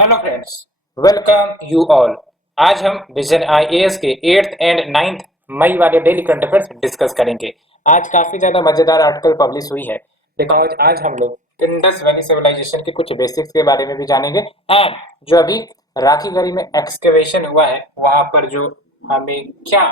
Hello friends, welcome you all. आज हम vision IAS के 8th एंड 9th मई वाले डेली करंट अफेयर्स डिस्कस करेंगे। आज काफी ज्यादा मजेदार आर्टिकल पब्लिश हुई है बिकॉज आज हम लोग इंडस वैली सिविलाइजेशन के कुछ बेसिक्स के बारे में भी जानेंगे एंड जो अभी राखीगढ़ी में एक्सकेवेशन हुआ है वहां पर जो हमें क्या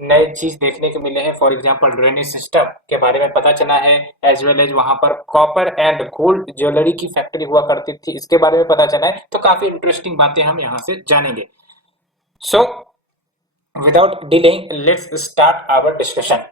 नए चीज देखने को मिले हैं। फॉर एग्जांपल ड्रेनेज सिस्टम के बारे में पता चला है, एज वेल एज वहां पर कॉपर एंड गोल्ड ज्वेलरी की फैक्ट्री हुआ करती थी, इसके बारे में पता चला है। तो काफी इंटरेस्टिंग बातें हम यहाँ से जानेंगे। So without delaying let's start our discussion.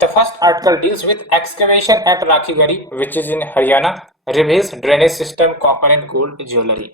The first article deals with excavation at Rakhigari, which is in Haryana, reveals drainage system, copper and gold jewelry.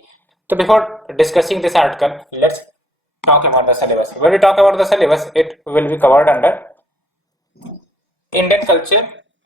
So before discussing this article, let's talk about the syllabus. When we talk about the syllabus, it will be covered under Indian culture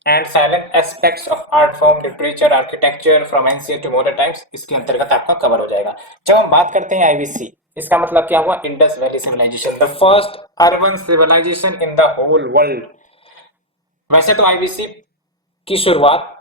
and silent aspects of art form, literature, architecture from ancient to modern times। इसके अंतर्गत आपका cover हो जाएगा। जब हम बात करते हैं आईवीसी, इसका मतलब क्या हुआ? Indus valley civilisation, the first urban civilisation in the whole world. वैसे तो आईवीसी की शुरुआत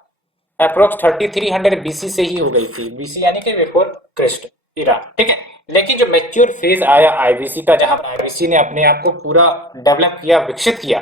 अप्रोक्स 3300 बीसी से ही हो गई थी। बीसी यानी कि बिफोर क्रिस्ट इरा, ठीक है। लेकिन जो मैच्योर फेज आया आईवीसी का, जहां आईवीसी ने अपने आप को पूरा डेवलप किया, विकसित किया,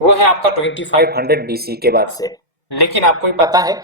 वो है आपका 2500 बीसी के बाद से। लेकिन आपको ही पता है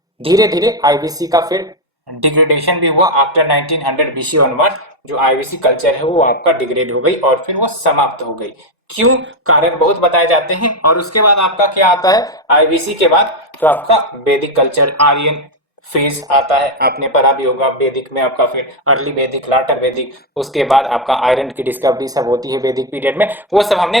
धीरे धीरे आईवीसी का फिर डिग्रेडेशन भी हुआ। आफ्टर 1900 बीसी ऑनवर्ड जो आईवीसी कल्चर है वो आपका डिग्रेड हो गई और फिर वो समाप्त हो गई। क्यों? कारण बहुत बताए जाते हैं। और उसके बाद आपका क्या आता है आईवीसी के बाद? तो आपका वैदिक कल्चर, आर्यन फेज आता है। आपने पढ़ा भी होगा वैदिक में, आपका फिर अर्ली वैदिक, लाटर वैदिक, उसके बाद आपका आयरन की डिस्कवरी सब होती है वैदिक पीरियड में, वो सब हमने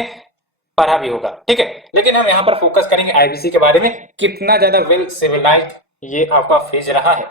पढ़ा भी होगा, ठीक है। लेकिन हम यहाँ पर फोकस करेंगे आईवीसी के बारे में। कितना ज्यादा वेल सिविलाइज्ड ये आपका फेज रहा है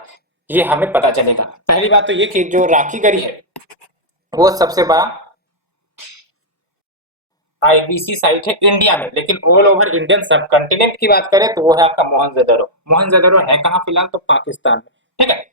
ये हमें पता चलेगा। पहली बात तो ये कि जो राखीगढ़ी है वो सबसे बड़ा आईवीसी साइट है इंडिया में। लेकिन ऑल ओवर इंडियन सब कंटिनेंट की बात करें तो वो है आपका मोहनजोदड़ो। मोहनजोदड़ो है कहाँ? फिलहाल तो पाकिस्तान में, ठीक है।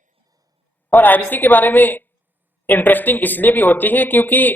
और आईवीसी के बारे में इंटरेस्टिंग इसलिए भी होती है क्योंकि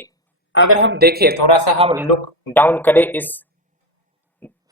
अगर हम देखें, थोड़ा सा हम लुक डाउन करें इस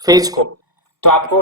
फेज को, तो आपको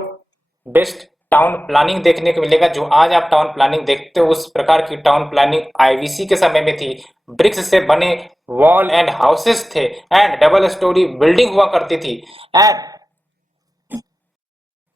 बेस्ट टाउन प्लानिंग देखने को मिलेगा। जो आज आप टाउन प्लानिंग देखते हो उस प्रकार की टाउन प्लानिंग आईवीसी के समय में थी। ब्रिक्स से बने वॉल एंड हाउसेस थे एंड डबल स्टोरी बिल्डिंग हुआ करती थी एंड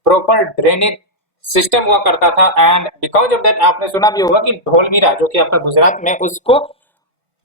प्रॉपर ड्रेनेज सिस्टम हुआ करता था। एंड बिकॉज ऑफ दैट आपने सुना भी होगा कि ढोलमीरा जो कि आपका गुजरात में, उसको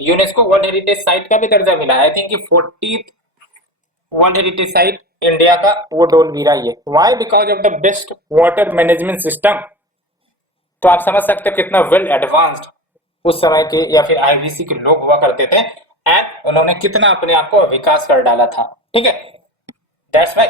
यूनेस्को वर्ल्ड हेरिटेज साइट का भी दर्जा मिला। I think 40th world heritage site India का वो ढोलमीरा ही है। Why? Because of the best water management system. तो आप समझ सकते हो कितना वेल एडवांस्ड उस समय के या फिर आईवीसी के लोग हुआ करते थे एंड उन्होंने कितना अपने आप को विकास कर डाला था, ठीक है। दैट्स वाई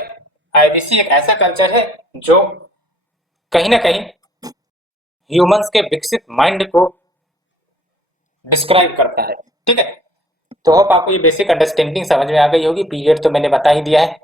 आईवीसी एक ऐसा कल्चर है जो कहीं ना कहीं ह्यूमंस के विकसित माइंड को डिस्क्राइब करता है, ठीक है। तो होप आपको ये बेसिक अंडरस्टैंडिंग समझ में आ गई होगी। पीरियड तो मैंने बता ही दिया है।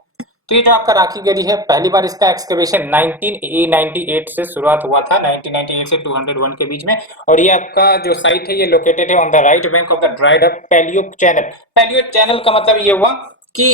तो ये जो आपका राखीगढ़ी है, पहली बार इसका एक्सकवेशन 1998 से शुरुआत हुआ था, 1998 से 201 के बीच में। और ये आपका जो साइट है ये लोकेटेड है on the right bank of the dried up palaeochannel. Palaeochannel का मतलब ये हुआ कि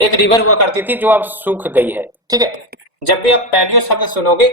एक रिवर हुआ करती थी जो अब सूख गई है, ठीक है। जब भी आप पैलियो शब्द सुनोगे,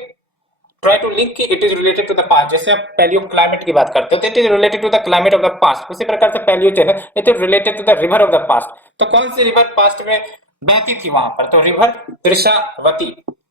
ट्राई टू लिंक कि it is related to the past. जैसे आप पैलियो क्लाइमेट की बात करते हो तो it is related to the climate of the past, उसी प्रकार से palaeo channel it is related to the river of the past. तो कौन सी रिवर पास्ट में बहती थी वहां पर? तो रिवर त्रिशावती,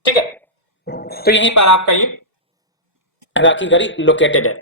ठीक है। तो यहीं पर आपका ये राखीगढ़ी लोकेटेड है।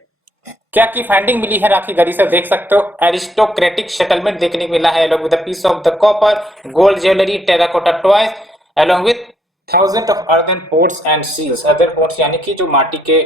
क्या की फाइंडिंग मिली है राखीगढ़ी से? देख सकते हो एरिस्टोक्रेटिक सेटलमेंट देखने को मिला है, along with the piece of the copper, gold jewellery, terracotta toys, along with thousand of earthen pots and seals. Other pots यानी कि जो माटी के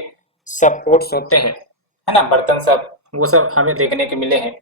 सब पोट्स होते हैं, है ना, बर्तन सब, वो सब हमें देखने को मिले हैं।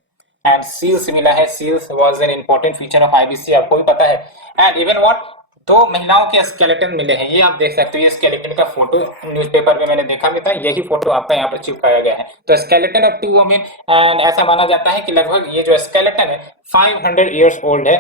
एंड सील्स मिला है। Seals was an important feature of IBC, आपको भी पता है। एंड इवन व्हाट, दो महिलाओं के स्केलेटन मिले हैं, ये आप देख सकते हो। ये स्केलेटन का फोटो न्यूज़पेपर में मैंने देखा भी था, यही फोटो आपका यहाँ पर चिपकाया गया है। तो स्केलेटन ऑफ 2 वुमेन, एंड ऐसा माना जाता है कि लगभग ये जो स्केलेटन है 500 ईयर्स ओल्ड है।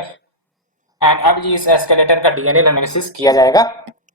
एंड अब जी इस स्केलेटन का डीएनए एनालिसिस किया जाएगा,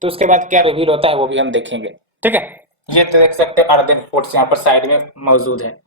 तो उसके बाद क्या रिवील होता है वो भी हम देखेंगे, ठीक है। ये तो देख सकते हैं अर्दन पोर्ट्स यहाँ पर साइड में मौजूद है।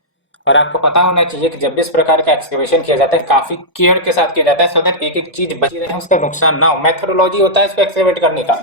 और आपको पता होना चाहिए कि जब भी इस प्रकार का एक्सकवेशन किया जाता है काफी केयर के साथ किया जाता है, सो दैट एक एक चीज बची रहे, उसका नुकसान ना हो। मेथोडोलॉजी होता है इसको एक्सकवेट करने का।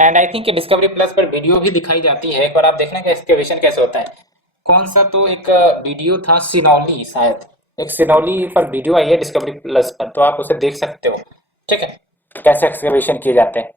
And I think discovery plus पर वीडियो भी दिखाई जाती है, एक बार आप देखना कि एक्सकवेशन कैसे होता है। कौन सा, तो एक वीडियो था सिनौली शायद, एक सिनौली पर वीडियो आई है डिस्कवरी प्लस पर, तो आप उसे देख सकते हो। ठीक है, कैसे एक्सकवेशन किए जाते हैं।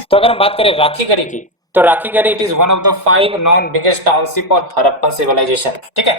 तो अगर हम बात करें राखीगढ़ी की, तो Rakhigarhi it is one of the 5 known biggest township of Harappan civilisation. ठीक है,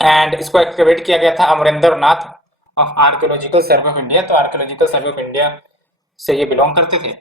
एंड इसको एक्सकवेट किया गया था Amarinder Nath of archaeological survey of India. तो आर्कियोलॉजिकल सर्वे ऑफ इंडिया से ये बिलोंग करते थे।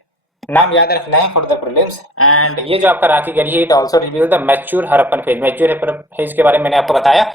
नाम याद रखना है फॉर द प्रीलिम्स। एंड ये जो आपका राखीगढ़ी है, it also reveal the mature Harappan phase. Mature Harappan phase के बारे में मैंने आपको बताया,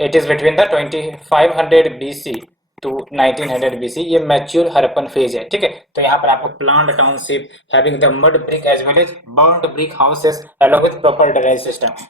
it is between the 2500 BC to 1900 BC, ये मैच्योर हड़प्पन फेज है। ठीक है, तो यहाँ पर आपको planned township having the mud brick as well as burnt brick houses along with proper drainage system.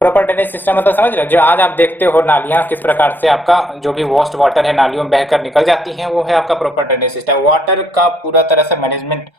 Proper drainage system मतलब समझ रहे हो, जो आज आप देखते हो नालियां किस प्रकार से आपका जो भी वेस्ट वाटर है नालियों में बहकर निकल जाती हैं, वो है आपका प्रॉपर ड्रेनेज सिस्टम। वाटर का पूरा तरह से मैनेजमेंट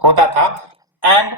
होता था। एंड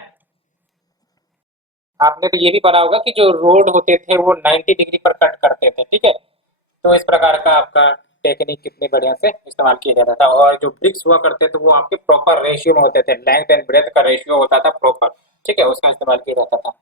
आपने तो ये भी पढ़ा होगा कि जो रोड होते थे वो 90 डिग्री पर कट करते थे। ठीक है, तो इस प्रकार का आपका टेक्निक कितने बढ़िया से इस्तेमाल किया जाता था। और जो ब्रिक्स हुआ करते थे वो आपके प्रॉपर रेशियो में होते थे, लेंथ एंड ब्रेथ का रेशियो होता था प्रॉपर। ठीक है, उसका इस्तेमाल किया जाता था।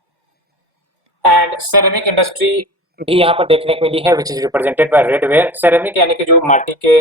एंड सेरेमिक इंडस्ट्री भी यहाँ पर देखने को मिली है, which is represented by redware. Ceramic यानी कि जो माटी के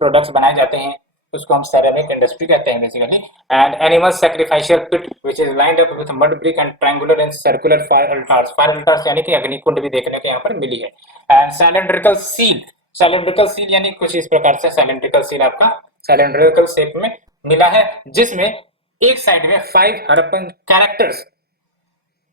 प्रोडक्ट्स बनाए जाते हैं उसको हम सेरेमिक इंडस्ट्री कहते हैं basically. And animal sacrificial pit which is lined up with mud brick and triangular and circular fire altars. Fire altars यानी कि अग्निकुंड भी देखने को यहाँ पर मिली है। And cylindrical seal, cylindrical seal यानी कुछ इस प्रकार से सिलिंड्रिकल सील आपका सिलिंड्रिकल शेप में मिला है, जिसमें एक साइड में 5 हड़प्पन कैरेक्टर्स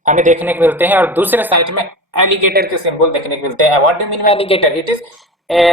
हमें देखने को मिलते हैं और दूसरे साइड में एलिगेटर के सिंबल देखने को मिलते हैं। What do mean by alligator? It is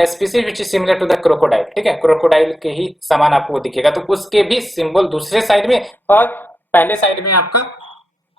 species which is similar to the crocodile. ठीक है, क्रोकोडाइल के ही समान आपको दिखेगा, तो उसके भी सिंबल दूसरे साइड में और पहले साइड में आपका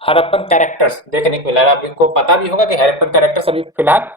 हड़प्पन कैरेक्टर्स देखने को मिला। आपको पता भी होगा कि हड़प्पन कैरेक्टर्स अभी फिलहाल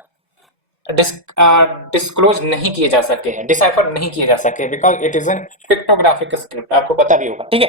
डिस्क्लोज नहीं किए जा सके हैं, डिसाइफर नहीं किए जा सके, because it is an pictographic script, आपको पता भी होगा। ठीक है,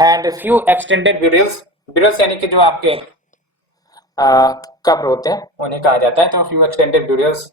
एंड फ्यू एक्सटेंडेड ब्यूरल्स, ब्यूरल्स यानी कि जो आपके कब्र होते हैं उन्हें कहा जाता है। तो फ्यू एक्सटेंडेड ब्यूरियल्स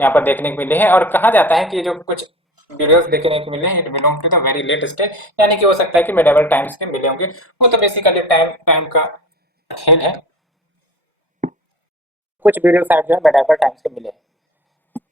यहाँ पर देखने को मिले हैं और कहा जाता है कि जो कुछ ब्यूरियल्स देखने को मिले हैं it belong to the very late stage, यानी कि हो सकता है कि मेडिवल टाइम्स के मिले होंगे। वो तो बेसिकली टाइम टाइम का खेल है, कुछ ब्यूरियल साइट जो है मेडिवल टाइम्स के मिले हैं।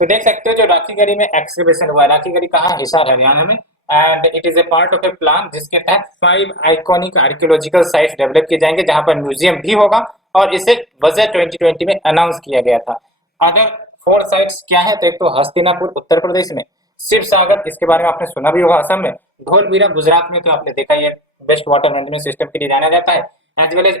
तो देख सकते हो जो राखीगढ़ी में एक्सकवेशन हुआ है, राखीगढ़ी कहाँ, हिसार हरियाणा में। And it is A part of A plan जिसके तहत 5 आइकॉनिक आर्कियोलॉजिकल साइट्स डेवलप किए जाएंगे, जहां पर म्यूजियम भी होगा और इसे बजट 2020 में अनाउंस किया गया था। अगर 4 साइट्स क्या है, तो एक तो हस्तिनापुर उत्तर प्रदेश में, शिव सागर इसके बारे में आपने सुना भी होगा असम में, ढोलबीरा गुजरात में, तो आपने देखा ये बेस्ट वाटर मैनेजमेंट सिस्टम के लिए जाना जाता है, एज वेल एज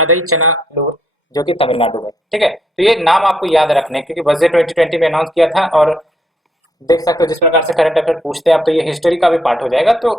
अदई चनालूर जो कि तमिलनाडु में। ठीक है, तो ये नाम आपको याद रखने क्योंकि बजट 2020 में अनाउंस किया था। और देख सकते हो जिस प्रकार से करंट अफेयर पूछते हैं आप, तो ये हिस्ट्री का भी पार्ट हो जाएगा। तो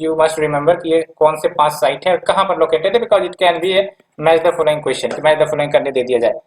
यू मस्ट रिमेंबर कि ये कौन से 5 साइट है और कहाँ पर लोकेटेड है, because it can B A match the following question, कि मैच द फॉलोइंग करने दे दिया जाए।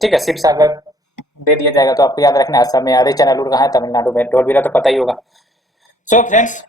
ठीक है, शिव सागर दे दिया जाएगा तो आपको याद रखना है असम में, आधे चनालूर कहाँ है, तमिलनाडु में, ढोलबीरा तो पता ही होगा। सो फ्रेंड्स,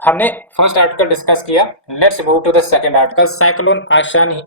हमने फर्स्ट आर्टिकल डिस्कस किया, let's move to the second article. Cyclone Asani,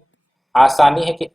Asani है कि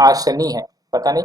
आशनी है पता नहीं,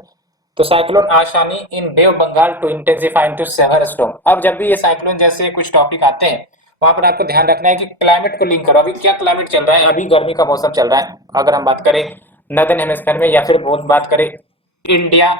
तो cyclone Asani in Bay of Bengal to intensify into severe storm. अब जब भी ये साइक्लोन जैसे कुछ टॉपिक आते हैं वहां पर आपको ध्यान रखना है कि क्लाइमेट को लिंक करो। अभी क्या क्लाइमेट चल रहा है, अभी गर्मी का मौसम चल रहा है अगर हम बात करें नॉर्दर्न हेमिस्फीयर में, या फिर बहुत बात करें इंडिया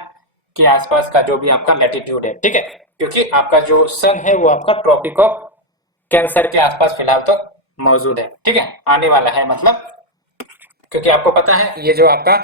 के आसपास का जो भी आपका लैटिट्यूड है। ठीक है, क्योंकि आपका जो सन है वो आपका ट्रॉपिक ऑफ कैंसर के आसपास फिलहाल तो मौजूद है। ठीक है, आने वाला है मतलब, क्योंकि आपको पता है ये जो आपका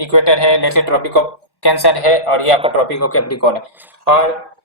इक्वेटर है लेट्स ट्रॉपिक ऑफ कैंसर है और ये आपका ट्रॉपिक ऑफ कैप्रिकॉर्न है। और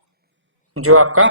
जो आपका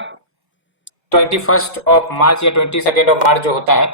21 ऑफ मार्च या 22 ऑफ मार्च जो होता है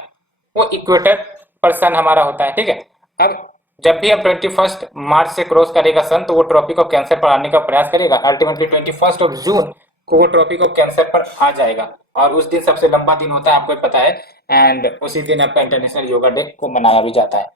वो इक्वेटर पर सन हमारा होता है। ठीक है, अब जब भी हम 21 मार्च से क्रॉस करेगा सन तो वो ट्रॉपिक ऑफ कैंसर पर आने का प्रयास करेगा। अल्टीमेटली 21 जून को वो ट्रॉपिक ऑफ कैंसर पर आ जाएगा और उस दिन सबसे लंबा दिन होता है, आपको पता है। एंड उसी दिन आपका इंटरनेशनल योगा डे को मनाया भी जाता है।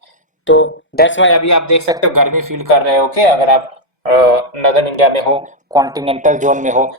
तो दैट्स वाई अभी आप देख सकते हो गर्मी फील कर रहे हो कि अगर आप नॉर्दर्न इंडिया में हो, कॉन्टिनेंटल जोन में हो,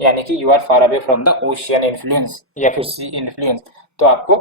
यानी कि you are far away from the ocean influence या फिर सी इन्फ्लुएंस, तो आपको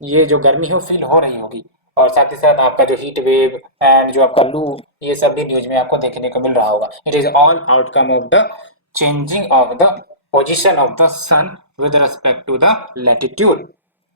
ये जो गर्मी है वो फील हो रही होगी। और साथ ही साथ आपका जो हीट वेव एंड जो आपका लू, ये सब भी न्यूज में आपको देखने को मिल रहा होगा। It is all outcome of the changing of the position of the sun with respect to the latitude.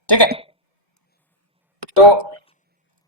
ठीक है, तो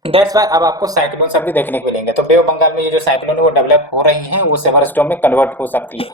दैट्स वाई अब आपको साइक्लोन सब भी देखने को मिलेंगे। तो बे ऑफ बंगाल में ये जो साइक्लोन है वो डेवलप हो रही है, वो सेवर स्टॉर्म में कन्वर्ट हो सकती है।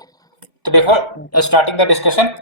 तो before starting the discussion,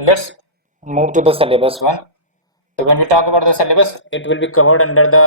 let's move to the syllabus one. So when we talk about the syllabus, it will be covered under the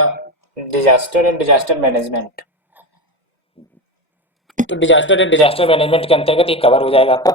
disaster and disaster management. तो डिजास्टर एंड डिजास्टर मैनेजमेंट के अंतर्गत ये cover हो जाएगा आपका।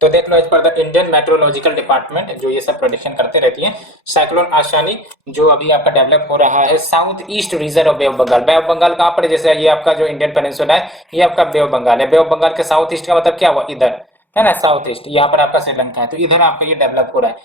तो देख लो, as per the Indian Meteorological Department जो ये सब प्रेडिक्शन करते रहती है, साइक्लोन आशानी जो अभी आपका डेवलप हो रहा है south east region of bay of Bengal. Bay of Bengal कहाँ पर है? जैसे ये आपका जो इंडियन पेनिनसुला है, ये आपका बे ऑफ बंगाल है। बे ऑफ बंगाल के साउथ ईस्ट का मतलब क्या हुआ? इधर है ना, साउथ ईस्ट। यहाँ पर आपका श्रीलंका है, तो इधर आपका ये डेवलप हो रहा है।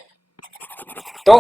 तो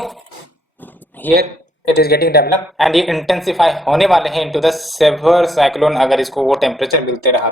here it is getting developed and ये इंटेंसिफाई होने वाले हैं इनटू द सेवर साइक्लोन, अगर इसको वो टेम्परेचर मिलते रहा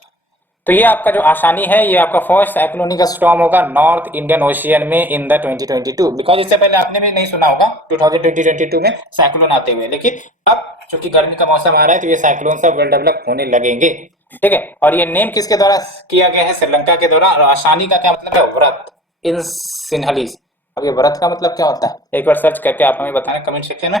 तो ये आपका जो आसानी है, ये आपका फर्स्ट साइक्लोनिक स्टॉर्म होगा नॉर्थ इंडियन ओशियन में इन द 2022। बिकॉज इससे पहले आपने भी नहीं सुना होगा 2022 में साइक्लोन आते हुए, लेकिन अब चूंकि गर्मी का मौसम आ रहा है तो ये साइक्लोन सब वेल डेवलप होने लगेंगे। ठीक है, और ये नेम किसके द्वारा किया गया है? श्रीलंका के द्वारा। और आसानी का क्या मतलब है? व्रत इन सिन्हलीज। अब ये व्रत का मतलब क्या होता है, एक बार सर्च करके आप हमें बताना कमेंट सेक्शन में।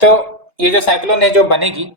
तो ये जो साइक्लोन है जो बनेगी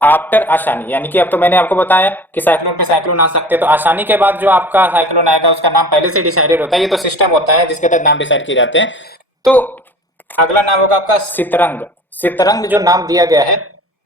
आफ्टर आसानी, यानी कि अब तो मैंने आपको बताया कि साइक्लोन पे साइक्लोन आ सकते हैं, तो आसानी के बाद जो आपका साइक्लोन आएगा उसका नाम पहले से डिसाइडेड होता है। ये तो सिस्टम होता है जिसके तहत नाम डिसाइड किए जाते हैं। तो अगला नाम होगा आपका सितरंग। सितरंग जो नाम दिया गया है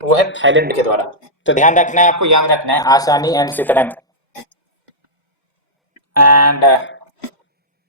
वो है थाईलैंड के द्वारा। तो ध्यान रखना है, आपको याद रखना है आसानी एंड सितरंग। एंड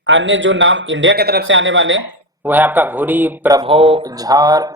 अन्य जो नाम इंडिया की तरफ से आने वाले हैं वो है आपका घुरी, प्रभो, झार,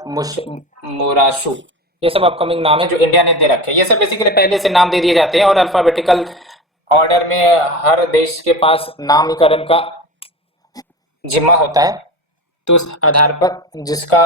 मुराशु। ये सब अपकमिंग नाम है जो इंडिया ने दे रखे हैं। ये सब बेसिकली पहले से नाम दे दिए जाते हैं और अल्फाबेटिकल ऑर्डर में हर देश के पास नामकरण का जिम्मा होता है। तो उस आधार पर जिसका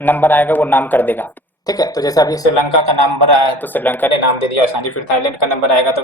नंबर आएगा वो नाम कर देगा। ठीक है, तो जैसे अभी श्रीलंका का नंबर आया है तो श्रीलंका ने नाम दे दिया आसानी, फिर थाईलैंड का नंबर आएगा तो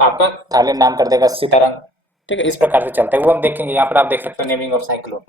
आपका थाईलैंड नाम कर देगा सीतारंग। ठीक है, इस प्रकार से चलता है, वो हम देखेंगे। यहाँ पर आप देख सकते हो नेमिंग ऑफ साइक्लोन।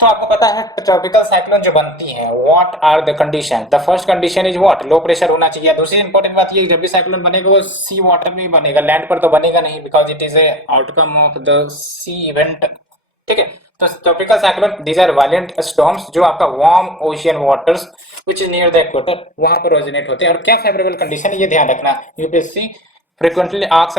तो आपको पता है ट्रॉपिकल साइक्लोन जो बनती है, what are the condition? The first condition is what? Low pressure होना चाहिए। दूसरी इंपॉर्टेंट बात ये, जब भी साइक्लोन बनेगा वो सी वाटर में ही बनेगा, लैंड पर तो बनेगा नहीं, because it is a outcome of the sea event. ठीक है, तो tropical cyclone these are violent storms जो आपका warm ocean waters which is near the equator वहां पर ओरिजिनेट होते हैं। और क्या फेवरेबल कंडीशन, ये ध्यान रखना, UPSC frequently asks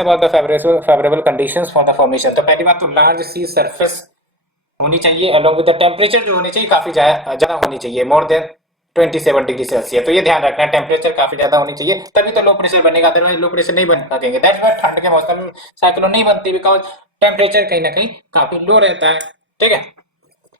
about the favorable conditions for the formation। तो पहली बात तो लार्ज सी सरफेस होनी चाहिए, अलॉन्ग विद द टेम्परेचर जो होनी चाहिए काफी ज्यादा होनी चाहिए, मोर देन 27 डिग्री सेल्सियस। तो ये ध्यान रखना है, टेम्परेचर काफी ज्यादा होनी चाहिए, तभी तो लो प्रेशर बनेगा, अदरवाइज लो प्रेशर नहीं बन सकेंगे। दैट्स व्हाई ठंड के मौसम में साइक्लोन नहीं बनती, बिकॉज टेम्परेचर कहीं ना कहीं काफी लो रहता है। ठीक है,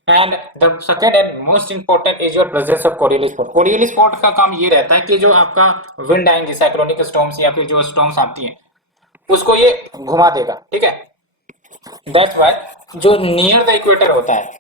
and the second and most important is your presence of Coriolis force. Coriolis force का काम ये रहता है कि जो आपका विंड आएंगे साइक्लोनिक स्टॉर्म्स या फिर जो स्टॉर्म्स आती हैं उसको ये घुमा देगा। ठीक है, दैट्स व्हाई जो नियर द इक्वेटर होता है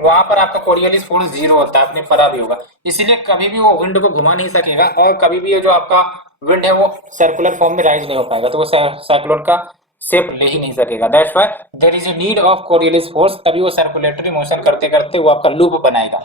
वहां पर आपका कोरियलिस फोर्स जीरो होता है, आपने पढ़ा भी होगा। इसीलिए कभी भी वो विंड को घुमा नहीं सकेगा और कभी भी ये जो आपका विंड है वो सर्कुलर फॉर्म में राइज नहीं हो पाएगा, तो वो साइक्लोन का शेप ले ही नहीं सकेगा। That's why there is a need of Coriolis force, तभी वो सर्कुलेटरी मोशन करते करते वो आपका लूप बनाएगा।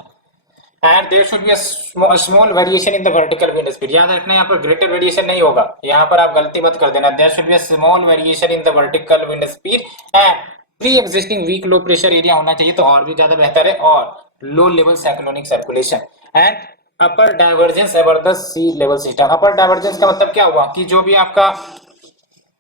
And there should be a small variation in the vertical wind speed. याद रखना, यहाँ पर ग्रेटर वेरिएशन नहीं होगा, यहाँ पर आप गलती मत कर देना। There should be a small variation in the vertical wind speed and pre existing weak low pressure area होना चाहिए, तो और भी ज्यादा बेहतर है। और low level cyclonic circulation and upper divergence over the sea level system. Upper divergence का मतलब क्या हुआ कि जो भी आपका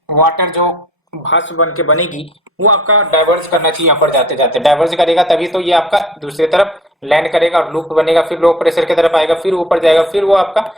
वाटर जो भाप बन के बनेगी वो आपका डाइवर्ज करना चाहिए, अपर जाते जाते डाइवर्ज करेगा, तभी तो ये आपका दूसरी तरफ लैंड करेगा और लूप बनेगा, फिर लो प्रेशर की तरफ आएगा, फिर ऊपर जाएगा, फिर वो आपका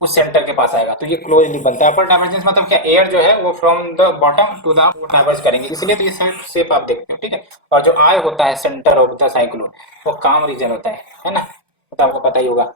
उस सेंटर के पास आएगा, तो ये क्लोजली बनता है। अपर डाइवर्जेंस मतलब क्या, एयर जो है वो from the bottom to the diverge करेंगे, इसलिए तो ये शेप आप देखते हो। ठीक है, और जो आई होता है सेंटर ऑफ द साइक्लोन वो काम रीजन होता है ना, तो आपको पता ही होगा।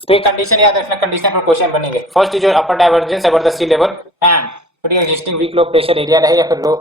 तो ये कंडीशन याद रखना, कंडीशन पर क्वेश्चन बनेंगे। First is upper divergence over the sea level and pre existing weak low pressure area रहे या फिर लो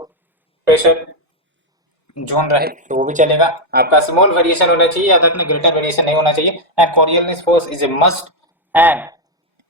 प्रेशर जोन रहे तो वो भी चलेगा। आपका स्मॉल वेरिएशन होना चाहिए, याद रखना ग्रेटर वेरिएशन नहीं होना चाहिए। And Coriolis force is a must and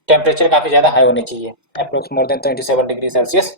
temperature काफी ज्यादा हाई होनी चाहिए, approx more than 27 degree Celsius.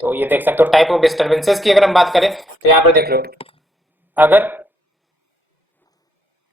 तो ये देख सकते हो। टाइप ऑफ डिस्टर्बेंसेस की अगर हम बात करें तो यहाँ पर देख लो, अगर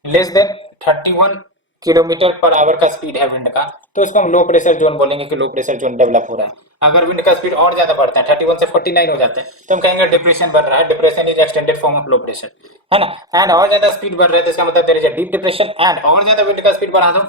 less than 31 kilometre per hour का स्पीड है विंड का, तो इसको हम लो प्रेशर जोन बोलेंगे कि लो प्रेशर जोन डेवलप हो रहा है। अगर विंड का स्पीड और ज्यादा बढ़ता है 31 से 49 हो जाता है तो हम कहेंगे डिप्रेशन बढ़ रहा है, depression is extended form of low pressure, है ना। एंड और ज्यादा स्पीड बढ़ रहा है तो इसका मतलब there is a deep depression, and और ज्यादा विंड का स्पीड बढ़ा दो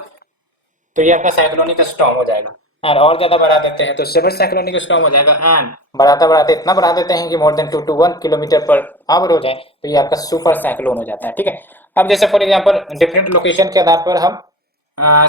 तो ये आपका साइक्लोनिक स्टॉर्म हो जाएगा। एंड और ज्यादा बढ़ा देते हैं तो सिवियर साइक्लोनिक स्टॉर्म हो जाएगा। एंड बढ़ाते बढ़ाते इतना बढ़ा देते हैं कि मोर than 2 to 1 kilometre per hour हो जाए तो ये आपका सुपर साइक्लोन हो जाता है, ठीक है। अब जैसे फॉर एग्जांपल डिफरेंट लोकेशन के आधार पर हम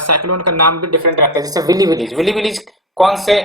साइक्लोन का नाम भी डिफरेंट रखते हैं। जैसे विली विलीज, विली विलीज कौन से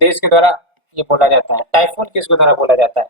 देश के द्वारा ये बोला जाता है, टाइफून किसके द्वारा बोला जाता है,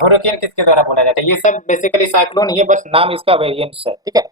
हरिकेन किसके द्वारा बोला जाता है, ये सब बेसिकली साइक्लोन, ये बस नाम इसका वेरिएंट्स है, ठीक है।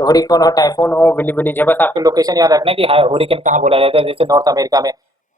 तो हरिकेन हो, टाइफून हो, विली विलीज है, बस आपके लोकेशन याद रखना है कि हाँ हरिकेन कहाँ बोला जाता है। जैसे नॉर्थ अमेरिका में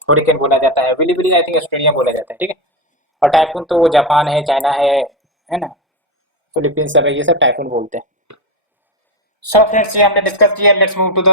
हरिकेन बोला जाता है, willy willies I think Australia बोला जाता है, ठीक है। और टाइफून तो वो जापान है, चाइना है ना, फिलीपींस सब है, ये सब टाइफून बोलते हैं। सो फ्रेंड्स ये हमने डिस्कस किया, लेट्स मूव टू द,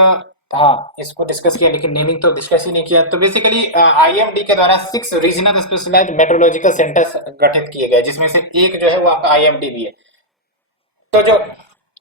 हाँ इसको डिस्कस किया लेकिन नेमिंग तो डिस्कस ही नहीं किया। तो बेसिकली आईएमडी के द्वारा 6 रीजनल स्पेशलाइज्ड मेट्रोलॉजिकल सेंटर्स गठित किए गए, जिसमें से एक जो है वो आपका आईएमडी भी है। तो जो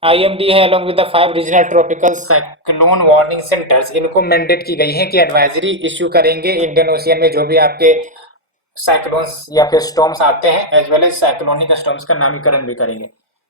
आईएमडी है along with the 5 regional tropical cyclone warning centres, इनको मैंडेट की गई है कि एडवाइजरी इश्यू करेंगे इंडियन ओशियन में जो भी आपके साइक्लोन्स या फिर स्टॉर्म्स आते हैं, as well as cyclonic storms का नामकरण भी करेंगे।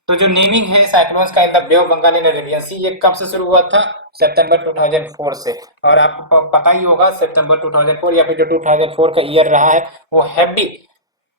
तो जो नेमिंग है साइक्लोन्स का in the Bay of Bengal in Arabian Sea, ये कब से शुरू हुआ था, सितंबर 2004 से। और आपको पता ही होगा सितंबर 2004 या फिर जो 2004 का ईयर रहा है वो हैवी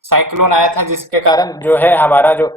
साइक्लोन आया था, जिसके कारण जो है हमारा जो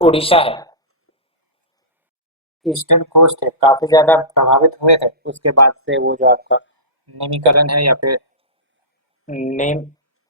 उड़ीसा है, ईस्टर्न कोस्ट है, काफी ज्यादा प्रभावित हुए थे। उसके बाद से वो जो आपका नेमीकरण है या फिर नेम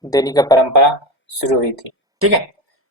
देने का परंपरा शुरू हुई थी, ठीक है।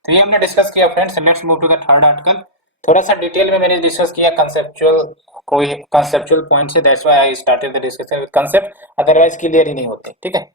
तो ये हमने डिस्कस किया friends. Let's move to the third article. थोड़ा सा डिटेल में मैंने डिस्कस किया कंसेप्चुअल, कोई कंसेप्चुअल पॉइंट से, that's why I started the discussion with concept, otherwise clear ही नहीं होते, ठीक है।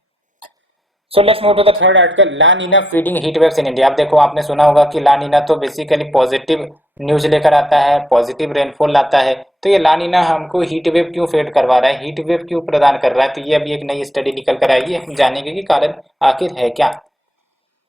So let's move to the third article, La Nina feeding heat waves in India. अब देखो आपने सुना होगा कि ला नीना तो बेसिकली पॉजिटिव न्यूज लेकर आता है, पॉजिटिव रेनफॉल लाता है। तो ये ला नीना हमको हीट वेव क्यों फेड करवा रहा है, हीट वेव क्यों प्रदान कर रहा है, तो ये अभी एक नई स्टडी निकल कर आएगी, हम जानेंगे कि कारण आखिर है क्या।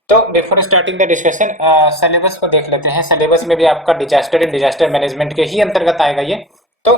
तो before starting the discussion syllabus को देख लेते हैं। सिलेबस में भी आपका डिजास्टर एंड डिजास्टर मैनेजमेंट के ही अंतर्गत आएगा ये। तो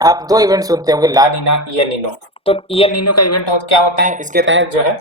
आप दो इवेंट सुनते होंगे, ला नीना, ईयर नीनो। तो ईयर नीनो का इवेंट क्या होता है, इसके तहत जो है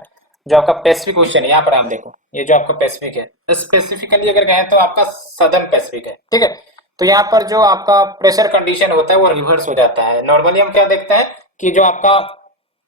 जो आपका पैसिफिक ओशन है, यहाँ पर आप देखो ये जो आपका पैसिफिक है, स्पेसिफिकली अगर कहें तो आपका सदर्न पैसिफिक है, ठीक है। तो यहाँ पर जो आपका प्रेशर कंडीशन होता है वो रिवर्स हो जाता है। नॉर्मली हम क्या देखते हैं कि जो आपका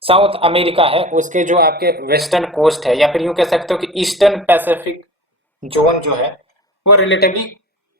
साउथ अमेरिका है उसके जो आपके वेस्टर्न कोस्ट है, या फिर यूं कह सकते हो कि ईस्टर्न पैसिफिक जोन जो है वो रिलेटिवली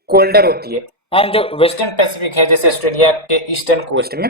कोल्डर होती है। एंड जो वेस्टर्न पैसिफिक है जैसे ऑस्ट्रेलिया के ईस्टर्न कोस्ट में,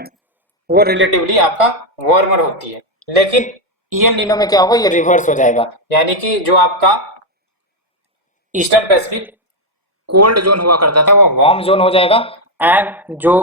वो रिलेटिवली आपका वार्मर होती है। लेकिन ईएल नीनो में क्या होगा, ये रिवर्स हो जाएगा, यानी कि जो आपका ईस्टर्न पैसिफिक कोल्ड जोन हुआ करता था वो वार्म जोन हो जाएगा, एंड जो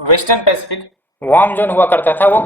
वेस्टर्न पैसिफिक वार्म जोन हुआ करता था वो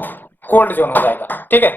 कोल्ड जोन हो जाएगा, ठीक है।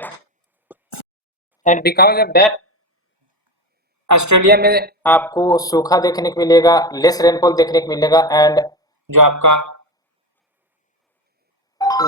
And because of that Australia में आपको सूखा देखने को मिलेगा, लेस रेनफॉल देखने को मिलेगा, एंड जो आपका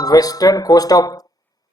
western coast of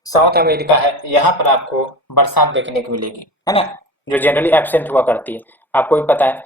south America है यहाँ पर आपको बरसात देखने को मिलेगी, है ना, जो जनरली एब्सेंट हुआ करती है, आपको भी पता है,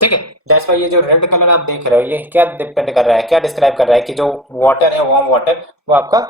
ठीक है। दैट्स वाई ये जो रेड कलर आप देख रहे हो ये क्या डिपेंड कर रहा है, क्या डिस्क्राइब कर रहा है कि जो वाटर है वार्म वाटर वो आपका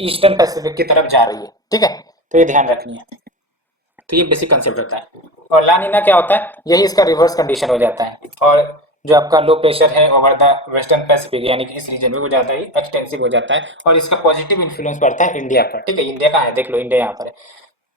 ईस्टर्न पैसिफिक की तरफ जा रही है, ठीक है। तो ये ध्यान रखनी है। तो ये बेसिक कंसेप्ट होता है। और लानिना क्या होता है, यही इसका रिवर्स कंडीशन हो जाता है। और जो आपका लो प्रेशर है ओवर द वेस्टर्न पैसिफिक यानी कि इस रीजन में वो ज़्यादा ही एक्सटेंसिव हो जाता है, और इसका पॉजिटिव इन्फ्लुएंस पड़ता है इंडिया पर, ठीक है। इंडिया का है, देख लो इंडिया यहाँ पर है,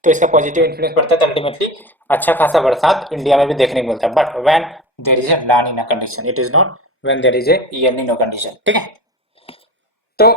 तो इसका पॉजिटिव इन्फ्लुएंस पड़ता है, तो अल्टीमेटली अच्छा खासा बरसात इंडिया में भी देखने को मिलता है। But when there is a La Nina condition, it is not when there is a El Nino condition, ठीक है। तो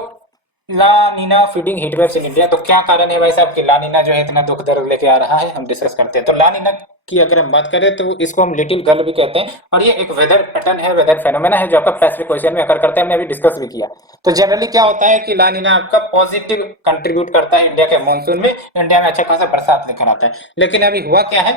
La Nina feeding heat waves in India, तो क्या कारण है भाई साहब कि ला नीना जो है इतना दुख दर्द लेके आ रहा है, हम डिस्कस करते हैं। तो ला नीना की अगर हम बात करें तो इसको हम लिटिल गर्ल भी कहते हैं, और ये एक वेदर पैटर्न है, वेदर फेनोमेना है जो आपका पैसिफिक ओशियन में अकर करता है, हमने अभी डिस्कस भी किया। तो जनरली क्या होता है कि ला नीना आपका पॉजिटिव कंट्रीब्यूट करता है इंडिया के मानसून में, इंडिया में अच्छा खासा बरसात लेकर आता है। लेकिन अभी हुआ क्या है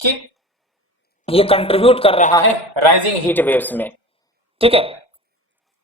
कि ये कंट्रीब्यूट कर रहा है राइजिंग हीट वेव्स में, ठीक है।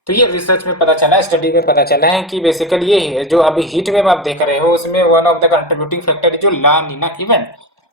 तो ये रिसर्च में पता चला, स्टडी में पता चला है कि बेसिकली ये है जो अभी हीट वेव आप देख रहे हो उसमें one of the contributing factor जो ला नीना इवेंट।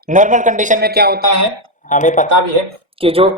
नॉर्मल कंडीशन में क्या होता है हमें पता भी है कि जो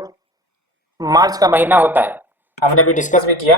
मार्च का महीना होता है, हमने भी डिस्कस भी किया।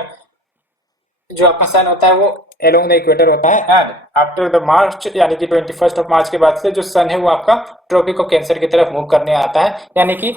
जो आपका सन होता है वो एलोंग द इक्वेटर होता है, एंड आफ्टर द मार्च यानी कि 21 मार्च के बाद से जो सन है वो आपका ट्रॉपिक ऑफ कैंसर की तरफ मूव करने आता है, यानी कि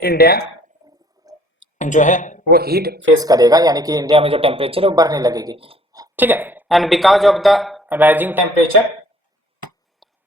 इंडिया जो है वो हीट फेस करेगा, यानी कि इंडिया में जो टेम्परेचर है वो बढ़ने लगेगी। ठीक है, and because of the rising temperature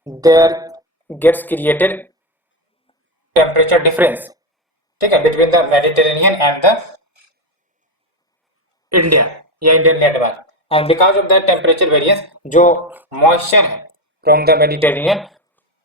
there gets created temperature difference, ठीक है, between the Mediterranean and the India या Indian landmark, and because of the temperature variance जो मॉइस्चर है फ्रॉम द मेडिटेरेनियन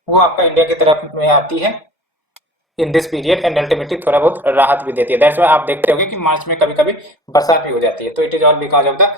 वो आपका इंडिया की तरफ में आती है in this period, and ultimately थोड़ा बहुत राहत भी देती है। दैट्स व्हाई आप देखते होंगे कि मार्च में कभी कभी बरसात भी हो जाती है, तो it is all because of the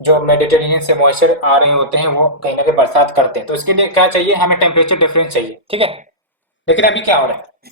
जो मेडिटेरेनियन से मॉइस्चर आ रहे होते हैं वो कहीं ना कहीं बरसात करते हैं। तो इसके लिए क्या चाहिए, हमें टेम्परेचर डिफरेंस चाहिए, ठीक है। लेकिन अभी क्या हो रहा है,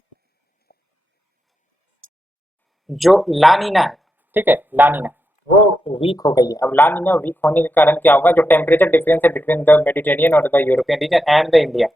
जो लानीना है, ठीक है, लानीना वो वीक हो गई है। अब लानीना वीक होने के कारण क्या होगा, जो टेम्परेचर डिफरेंस है बिटवीन द मेडिटेरियन और the European region and the India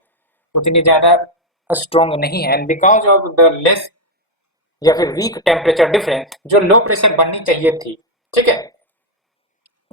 उतनी ज्यादा स्ट्रॉन्ग नहीं है, and because of the less या फिर वीक टेम्परेचर डिफरेंस जो लो प्रेशर बननी चाहिए थी, ठीक है,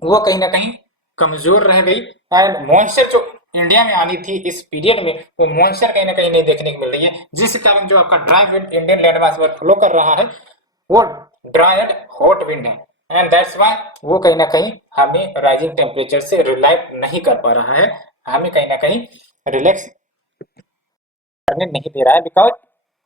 वो कहीं ना कहीं कमजोर रह गई, एंड मॉइस्चर जो इंडिया में आनी थी इस पीरियड में वो मॉइस्चर कहीं ना कहीं नहीं देखने को मिल रही है, जिस कारण जो आपका ड्राई विंड इंडियन लैंडमास पर फ्लो कर रहा है वो ड्राई एंड हॉट विंड है, एंड दैट्स व्हाई वो कहीं ना कहीं हमें राइजिंग टेम्परेचर से रिलाइट नहीं कर पा रहा है, हमें कहीं ना कहीं रिलैक्स करने नहीं दे रहा है, बिकॉज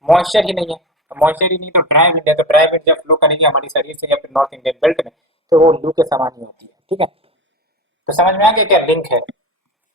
मॉइस्चर ही नहीं है। मॉइस्चर ही नहीं तो ड्राई विंड है, तो ड्राई विंड जब फ्लो करेगी हमारी शरीर से या फिर नॉर्थ इंडियन बेल्ट में तो वो लू के समान ही होती है, ठीक है। तो समझ में आ गया क्या लिंक है।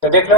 तो देख लो,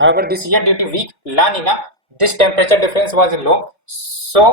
however this year due to weak La Nina this temperature difference was low, so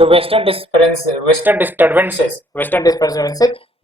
the western disturbances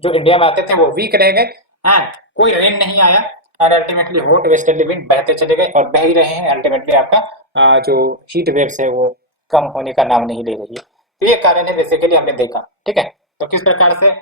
जो इंडिया में आते थे वो वीक रह गए, एंड कोई रेन नहीं आया, और अल्टीमेटली हॉट वेस्टर्ली विंड बहते चले गए और बह ही रहे हैं, अल्टीमेटली आपका जो हीट वेव्स है वो कम होने का नाम नहीं ले रही है। तो ये कारण है बेसिकली हमने देखा, ठीक है। तो किस प्रकार से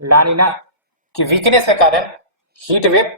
लानीना की वीकनेस के कारण हीट वेव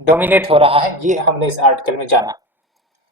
डोमिनेट हो रहा है ये हमने इस आर्टिकल में जाना।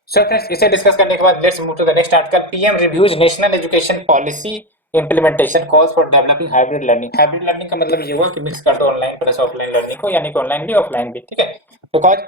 सो फ्रेंड्स, इसे डिस्कस करने के बाद let's move to the next article. PM reviews national education policy implementation calls for developing hybrid learning. Hybrid learning का मतलब ये हुआ कि मिक्स कर दो ऑनलाइन प्लस ऑफलाइन लर्निंग को, यानी कि ऑनलाइन भी ऑफलाइन भी, ठीक है। बिकॉज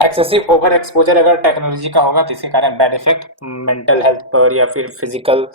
एक्सेसिव ओवर एक्सपोजर अगर टेक्नोलॉजी का होगा तो इसके कारण बैड इफेक्ट मेंटल हेल्थ पर या फिर फिजिकल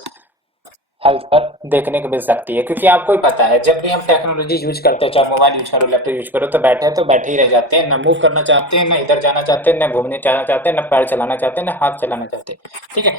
हेल्थ पर देखने को मिल सकती है, क्योंकि आपको ही पता है जब भी हम टेक्नोलॉजी यूज करते हो, चाहे मोबाइल यूज करो लैपटॉप यूज करो, तो बैठे ही रह जाते हैं, ना मूव करना चाहते हैं, ना इधर जाना चाहते हैं, ना घूमने जाना चाहते हैं, ना पैर चलाना चाहते हैं, ना हाथ चलाना चाहते हैं, ठीक है।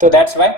तो दैट्स वाई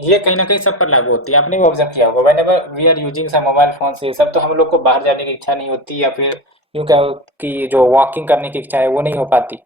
ये कहीं ना कहीं सब पर लागू होती है। आपने भी ऑब्जर्व किया होगा whenever we are using some mobile phone से सब, तो हम लोग को बाहर जाने की इच्छा नहीं होती, या फिर यूँ कहो कि जो वॉकिंग करने की इच्छा है वो नहीं हो पाती।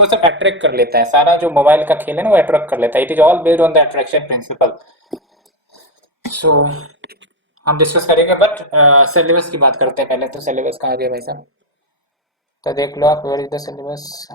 वो सब अट्रैक्ट कर लेता है, सारा जो मोबाइल का खेल है ना वो अट्रैक्ट कर लेता है। It is all based on the attraction principle. So हम डिस्कस करेंगे, बट सिलेबस की बात करते हैं पहले। तो सिलेबस कहाँ गया भाई साहब, तो देख लो आप, वेयर इज द सिलेबस।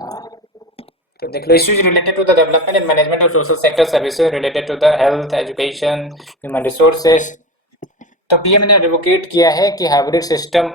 तो देख लो, issues related to the development and management of social sector services related to the health education human resources. तो पीएम ने एडवोकेट किया है कि हाइब्रिड सिस्टम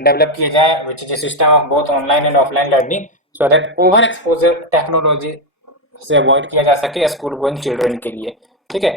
डेवलप किया जाए which is system of both online and offline learning, so that over exposure technology से avoid किया जा सके स्कूल गोइंग चिल्ड्रन के लिए, ठीक है।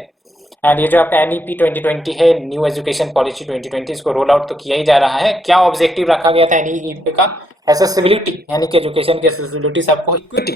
एंड ये जो आपका एनईपी 2020 है, न्यू एजुकेशन पॉलिसी 2020, इसको रोल आउट तो किया ही जा रहा है। क्या ऑब्जेक्टिव रखा गया था एनईपी का, एसेसिबिलिटी यानी कि एजुकेशन की एसेसिबिलिटी, सबको equity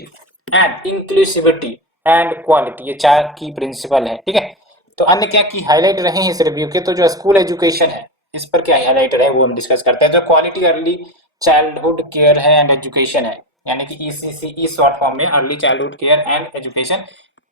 and inclusivity and quality, ये चार की प्रिंसिपल है, ठीक है। तो अन्य क्या की हाईलाइट रहे हैं इस रिव्यू के, तो जो स्कूल एजुकेशन है इस पर क्या हाईलाइट रहे वो हम डिस्कस करते हैं। जो क्वालिटी अर्ली चाइल्डहुड केयर है एंड एजुकेशन है, यानी कि ईसीसी ई शॉर्ट फॉर्म में early childhood care and education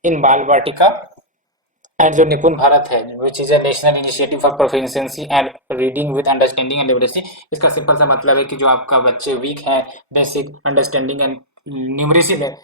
in बाल वाटिका, एंड जो निपुण भारत है which is a national initiative for proficiency and reading with understanding and literacy. इसका सिंपल सा मतलब है कि जो आपका बच्चे वीक हैं बेसिक अंडरस्टैंडिंग एंड न्यूमरेसी में,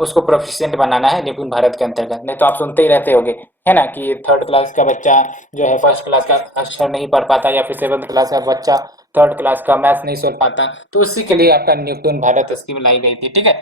उसको प्रोफिशिएंट बनाना है निपुण भारत के अंतर्गत। नहीं तो आप सुनते ही रहते होगे, है ना, कि थर्ड क्लास का बच्चा जो है फर्स्ट क्लास का अक्षर नहीं पढ़ पाता, या फिर सेवंथ क्लास का बच्चा थर्ड क्लास का मैथ्स नहीं सोच पाता। तो उसी के लिए आपका निपुण भारत स्कीम लाई गई थी, ठीक है।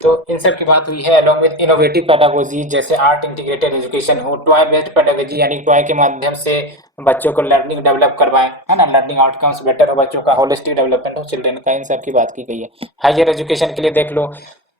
तो इन सब की बात हुई है, अलॉन्ग विद इनोवेटिव पेडागोजी, जैसे आर्ट इंटीग्रेटेड एजुकेशन हो, टॉय बेस्ड पेडागोजी यानी टॉय के माध्यम से बच्चों को लर्निंग डेवलप करवाए, है ना, लर्निंग आउटकम्स बेटर हो बच्चों का, होलिस्टिक डेवलपमेंट हो चिल्ड्रन का, इन सब की बात की गई है। हायर एजुकेशन के लिए देख लो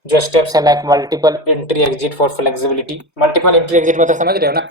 जो स्टेप्स है, like multiple entry exit for flexibility. Multiple entry exit मतलब समझ रहे हो ना,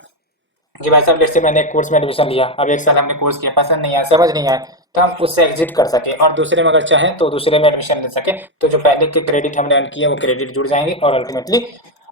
कि भाई साहब लेट्स से मैंने एक कोर्स में एडमिशन लिया, अब एक साल हमने कोर्स किया, पसंद नहीं आया, समझ नहीं आया, तो हम उससे एग्जिट कर सके और दूसरे में अगर चाहें तो दूसरे में एडमिशन ले सके। तो जो पहले के क्रेडिट हमने अर्न किया वो क्रेडिट जुड़ जाएंगे और अल्टीमेटली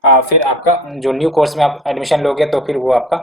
फिर आपका जो न्यू कोर्स में आप एडमिशन लोगे तो फिर वो आपका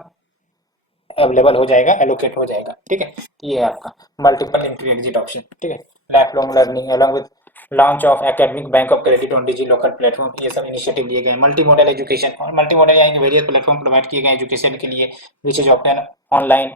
अवेलेबल हो जाएगा, एलोकेट हो जाएगा। ठीक है, तो ये है आपका मल्टीपल एंट्री एग्जिट ऑप्शन। ठीक है, lifelong learning along with launch of academic bank of credit on DigiLocker platform, ये सब इनिशिएटिव लिए गए। मल्टी मॉडल एजुकेशन, और मल्टी मॉडल यानी वेरियस प्लेटफॉर्म प्रोवाइड किए गए एजुकेशन के लिए विच इज ऑप्शन ऑनलाइन।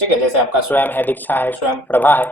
ठीक है, जैसे आपका स्वयं है, दीक्षा है, स्वयं प्रभा है,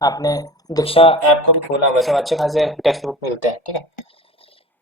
आपने दीक्षा ऐप को भी खोला होगा, सब अच्छे खासे टेक्स्ट बुक मिलते हैं। ठीक है,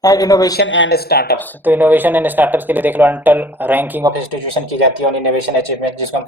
और इनोवेशन एंड स्टार्टअप्स, तो इनोवेशन एंड स्टार्टअप्स के लिए देख लो अंटल रैंकिंग ऑफ इंस्टीट्यूशन की जाती है ऑन इनोवेशन अचीवमेंट, जिसको हम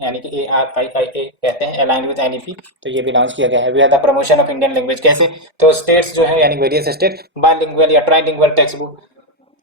यानी कि ARIIA कहते हैं, अलाइन विद NEP। तो ये भी लॉन्च किया गया है। We are the promotion of Indian language, कैसे, तो स्टेट्स जो है यानी वेरियस स्टेट बाइलिंगुअल या ट्राइलिंगुअल टेक्स्ट बुक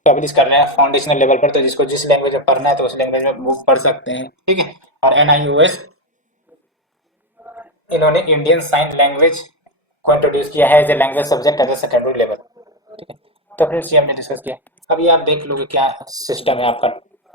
पब्लिश कर रहे हैं फाउंडेशनल लेवल पर, तो जिसको जिस लैंग्वेज में पढ़ना है तो उस लैंग्वेज में बुक पढ़ सकते हैं। ठीक है, और NIOS इन्होंने इंडियन साइन लैंग्वेज को इंट्रोड्यूस किया है as a language subject at the secondary level. ठीक है, तो फ्रेंड्स ये हमने डिस्कस किया। अब ये आप देख लोगे क्या सिस्टम है आपका,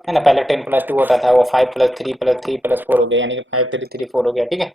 है ना। पहले 10+2 होता था, वो 5+3+3+4 हो गया, यानी कि 5 3 3 4 हो गया। ठीक है,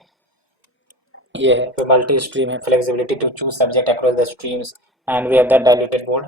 ये है तो मल्टी स्ट्रीम है, flexibility to choose subject across the streams, and we have the diluted board,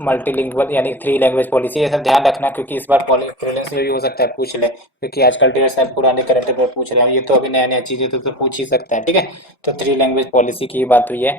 multilingual यानी 3 लैंग्वेज पॉलिसी। ये सब ध्यान रखना क्योंकि इस बार प्रीलिम्स में भी हो सकता है पूछ ले, क्योंकि आजकल ढेर सारे पुराने करंट अफेयर पूछ रहे हैं, ये तो अभी नया नया चीजें तो पूछ ही सकता है। ठीक है, तो 3 लैंग्वेज पॉलिसी की बात हुई है।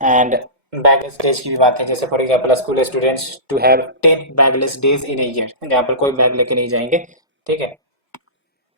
एंड बैगलेस डेज की भी बात है, जैसे for example school students to have 10 bagless days in a year, जहाँ पर कोई बैग लेके नहीं जाएंगे। ठीक है,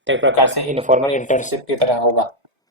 तो एक प्रकार से इनफॉर्मल इंटर्नशिप की तरह होगा।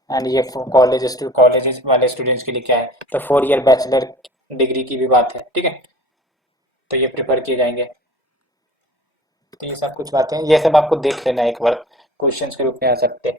एंड ये कॉलेज वाले स्टूडेंट्स के लिए क्या है, तो 4 ईयर बैचलर डिग्री की भी बात है। ठीक है, तो ये प्रिफर किए जाएंगे। तो ये सब कुछ बातें, ये सब आपको देख लेना एक बार, क्वेश्चंस के रूप में आ सकते हैं।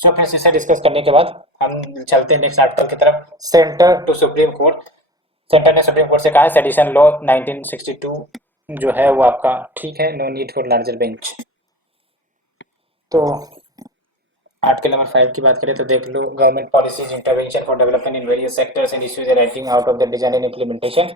सो फिर इसे डिस्कस करने के बाद हम चलते हैं नेक्स्ट आर्टिकल की तरफ। Centre to supreme court, centre ने सुप्रीम कोर्ट से कहा है सेडिशन लॉ 1962 जो है वो आपका ठीक है, no need for larger bench. तो आर्टिकल नंबर 5 की बात करें तो देख लो, government policies intervention for development in various sectors and issues arising out of the design and implementation,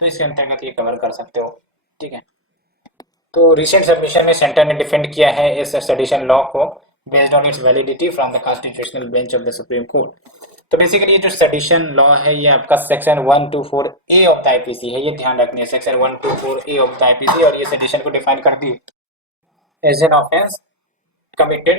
तो इसके अंतर्गत ये कवर कर सकते हो। ठीक है, तो रिसेंट सबमिशन में सेंटर ने डिफेंड किया है इस सेडिशन लॉ को based on it's validity from the constitutional bench of the Supreme court. तो बेसिकली ये जो सेडिशन लॉ है ये आपका section 124A of the IPC है, ये ध्यान रखने, section 124A of the IPC, और ये सेडिशन को डिफाइन करती है as an offence committed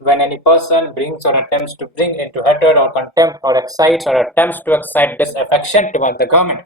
when any person brings or attempts to bring into hatred or contempt or excites or attempts to excite disaffection towards the government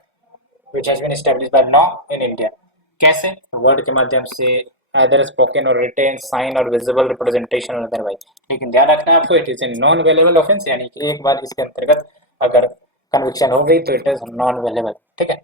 which has been established by law in India। कैसे, word के माध्यम से, either spoken or written, sign or visible representation or otherwise। लेकिन ध्यान रखना है आपको, it is a non available offence, यानी कि एक बार इसके अंतर्गत अगर कन्विक्शन हो गई तो इट इज नॉन अवेलेबल। ठीक है,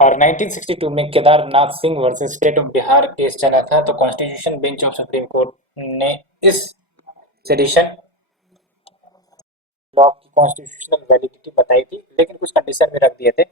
और 1962 में Kedarnath Singh versus state of Bihar case चला था, तो constitution bench of supreme court ने इस सेडिशन लॉ की कॉन्स्टिट्यूशनल वैलिडिटी बताई थी, लेकिन कुछ कंडीशन में रख दिए थे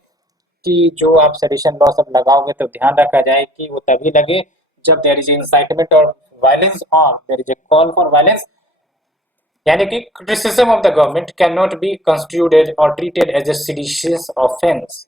कि जो आप सेडिशन लॉ सब लगाओगे तो ध्यान रखा जाए कि वो तभी लगे जब देयर इज इंसाइटमेंट और वायलेंस और there is a call for violence, यानी कि criticism of the government can not be constituted और treated as a seditious offence.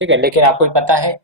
ठीक है, लेकिन आपको पता है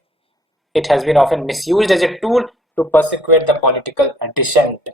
it has been often misused as a tool to persecute the political dissent.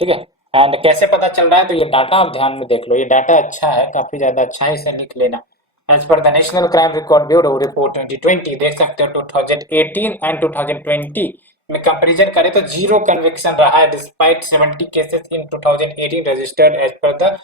ठीक है, एंड कैसे पता चल रहा है, तो ये डाटा आप ध्यान में देख लो, ये डाटा अच्छा है, काफी ज्यादा अच्छा है, इसे लिख लेना। As per the national crime record bureau report 2020 देख सकते हो 2018 एंड 2020 में कंपैरिजन करें तो जीरो कन्विक्शन रहा है despite 70 cases in 2018 registered as per the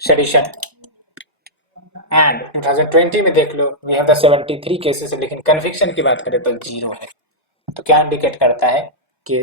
sedition, and 2020 में देख लो वी हैव द 73 केसेस, लेकिन कन्विक्शन की बात करें तो जीरो है। तो क्या इंडिकेट करता है कि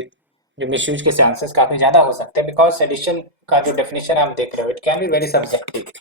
जो मिसयूज के चांसेस काफी ज्यादा हो सकते हैं, बिकॉज सेडिशन का जो डेफिनेशन आप देख रहे हो it can be very subjective.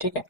ठीक है,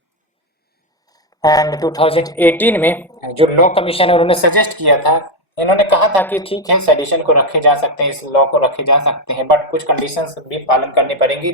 एंड 2018 में जो लॉ कमीशन उन्होंने सजेस्ट किया था, इन्होंने कहा था कि ठीक है सेडिशन को रखे जा सकते हैं, इस लॉ को रखे जा सकते हैं, बट कुछ कंडीशंस भी पालन करनी पड़ेंगी,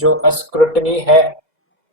जो स्क्रूटनी है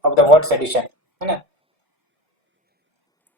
ऑफ द वर्ड सेडिशन, है ना,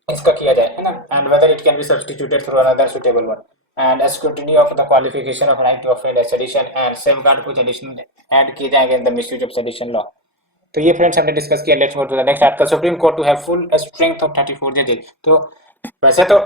इसका किया जाए, है ना, and whether it can be substituted through another suitable one, and scrutiny of the qualification of right to offend sedition, and safeguard कुछ एडिशनल ऐड किए जाएंगे in the misuse of sedition law. तो ये फ्रेंड्स हमने discuss किया। Let's move to the next article, supreme court to have full strength of 34 जजेस। तो वैसे तो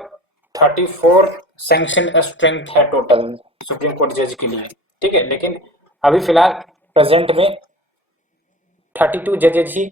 34 सैंक्शन स्ट्रेंथ है टोटल सुप्रीम कोर्ट जज के लिए, ठीक है। लेकिन अभी फिलहाल प्रेजेंट में 32 जजेज ही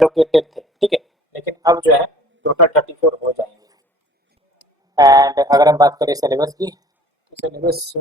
लोकेटेड थे, ठीक है। लेकिन अब जो है टोटल 34 हो जाएंगे। एंड अगर हम बात करें सिलेबस की, तो सिलेबस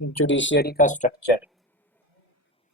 जुडिशियरी का स्ट्रक्चर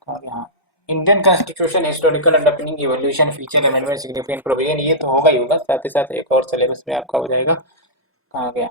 और यहाँ Indian constitution historical underpinning evolution feature amendment significant provision, ये तो होगा ही होगा। साथ ही साथ एक और सिलेबस में आपका हो जाएगा, कहाँ गया,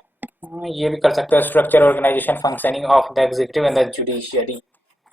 ये भी कर सकते हो, structure organization functioning of the executive and the judiciary,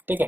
ठीक है।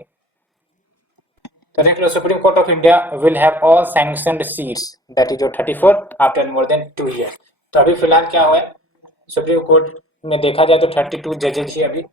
तो देख लो, Supreme Court of India will have all sanctioned seats that is 34 after more than 2 years. तो अभी फिलहाल क्या हुआ है, सुप्रीम कोर्ट में देखा जाए तो 32 जजेज ही अभी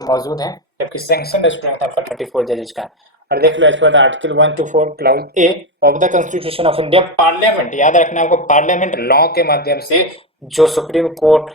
मौजूद हैं, जबकि सैंक्शनड स्ट्रेंथ आपका 34 जजेज का है। और देख लो इसके बाद article 1 to 4 clause A of the constitution of India, parliament, याद रखना आपको, पार्लियामेंट लॉ के माध्यम से जो सुप्रीम कोर्ट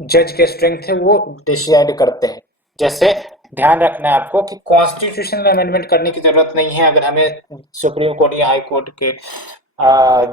जज के स्ट्रेंथ है वो डिसाइड करते हैं। जैसे ध्यान रखना है आपको कि कॉन्स्टिट्यूशन में अमेंडमेंट करने की जरूरत नहीं है अगर हमें सुप्रीम कोर्ट या हाई कोर्ट के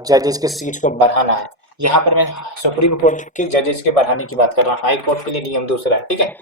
जजेस के सीट को बढ़ाना है। यहाँ पर मैं सुप्रीम कोर्ट के जजेस के बढ़ाने की बात कर रहा हूँ, हाई कोर्ट के लिए नियम दूसरा है, ठीक है।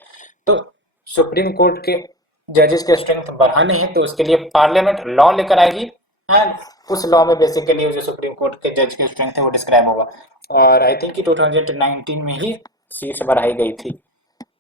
तो सुप्रीम कोर्ट के जजेस के स्ट्रेंथ बढ़ाने हैं तो उसके लिए पार्लियामेंट लॉ लेकर आएगी, एंड उस लॉ में बेसिकली जो सुप्रीम कोर्ट के जज के स्ट्रेंथ है वो डिस्क्राइब होगा। और आई थिंक कि 2019 में ही सीट बढ़ाई गई थी,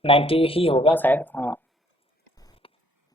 90 ही होगा शायद, हाँ।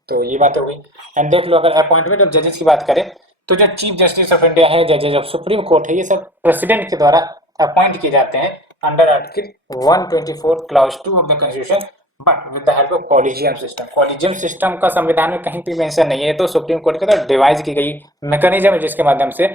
तो ये बात हो गई। एंड देख लो, अगर अपॉइंटमेंट ऑफ जजेस की बात करें तो जो चीफ जस्टिस ऑफ इंडिया है, जजेस ऑफ सुप्रीम कोर्ट है, ये सब प्रेसिडेंट के द्वारा अपॉइंट किए जाते हैं under article 124 clause 2 of the constitution, but with the help of collegium system. Collegium system का संविधान में कहीं भी मेंशन नहीं है, तो सुप्रीम कोर्ट के द्वारा डिवाइस की गई मैकेनिज्म है जिसके माध्यम से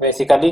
बेसिकली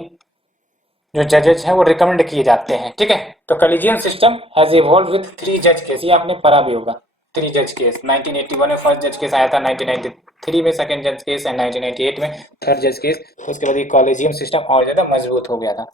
जो जजेज हैं वो रिकमेंड किए जाते हैं, ठीक है। तो collegium system has evolve with 3 जज केस, ये आपने पढ़ा भी होगा, 3 जज केस। 1981 में फर्स्ट जज केस आया था, 1993 में सेकंड जज केस एंड 1998 में थर्ड जज केस। तो उसके बाद ये कॉलेजियम सिस्टम और ज्यादा मजबूत हो गया था,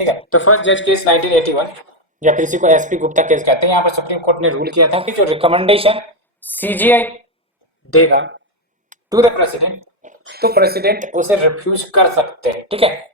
ठीक है। तो फर्स्ट जज केस 1981, या किसी को एसपी गुप्ता केस कहते हैं। यहाँ पर सुप्रीम कोर्ट ने रूल किया था कि जो रिकमेंडेशन सीजीआई देगा टू द प्रेसिडेंट, तो प्रेसिडेंट उसे रिफ्यूज कर सकते हैं, ठीक है,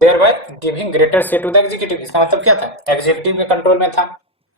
thereby giving greater say to the executive। इसका मतलब क्या था, एग्जीक्यूटिव के कंट्रोल में था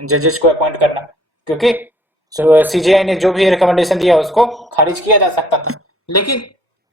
जजेस को अपॉइंट करना, क्योंकि सीजीआई ने जो भी रिकमेंडेशन दिया उसको खारिज किया जा सकता था। लेकिन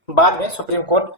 बाद में सुप्रीम कोर्ट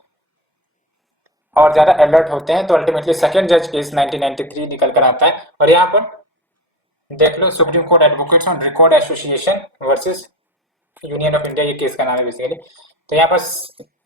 और ज्यादा अलर्ट होते हैं, तो अल्टीमेटली सेकंड जज केस 1993 निकल कर आता है। और यहाँ पर देख लो, Supreme Court advocates on record association versus Union of India, ये केस का नाम है बेसिकली। तो यहाँ पर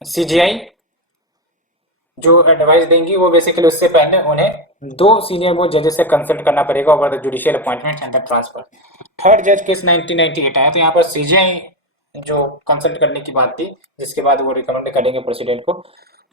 सीजीआई जो एडवाइस देंगी वो बेसिकली उससे पहले उन्हें 2 सीनियर मोस्ट जजेस से कंसल्ट करना पड़ेगा over the judicial appointment and the transfer. Third जज केस 1998 आया, तो यहाँ पर सीजीआई जो कंसल्ट करने की बात थी, जिसके बाद वो रिकमेंड करेंगे प्रेसिडेंट को।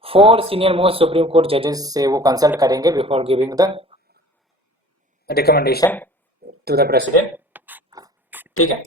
4 सीनियर मोस्ट सुप्रीम कोर्ट जजेस से वो कंसल्ट करेंगे before giving the recommendation to the president, ठीक है,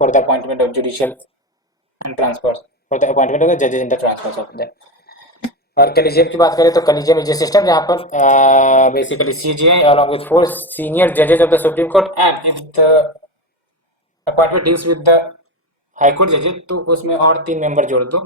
for the appointment of judicial and transfer, for the appointment of the जजेस in the transfer of the. और कॉलेजियम की बात करें तो कॉलेजियम इज ए सिस्टम जहाँ पर basically CGI along with 4 senior जजेस of the Supreme Court and if the appointment deals with the High court जजेस, तो उसमें और 3 मेंबर जोड़ दो।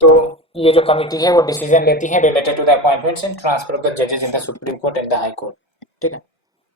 तो ये जो कमिटी है वो डिसीजन लेती है related to the appointments and transfer of the जजेस in the Supreme Court and the High Court, ठीक है।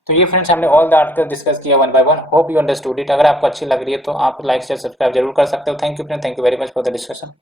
तो ये फ्रेंड्स हमने ऑल द आर्टिकल डिस्कस किया one by one. Hope you understood it. अगर आपको अच्छी लग रही है तो आप लाइक शेयर सब्सक्राइब जरूर कर सकते हो। Thank you friend, thank you very much for the discussion.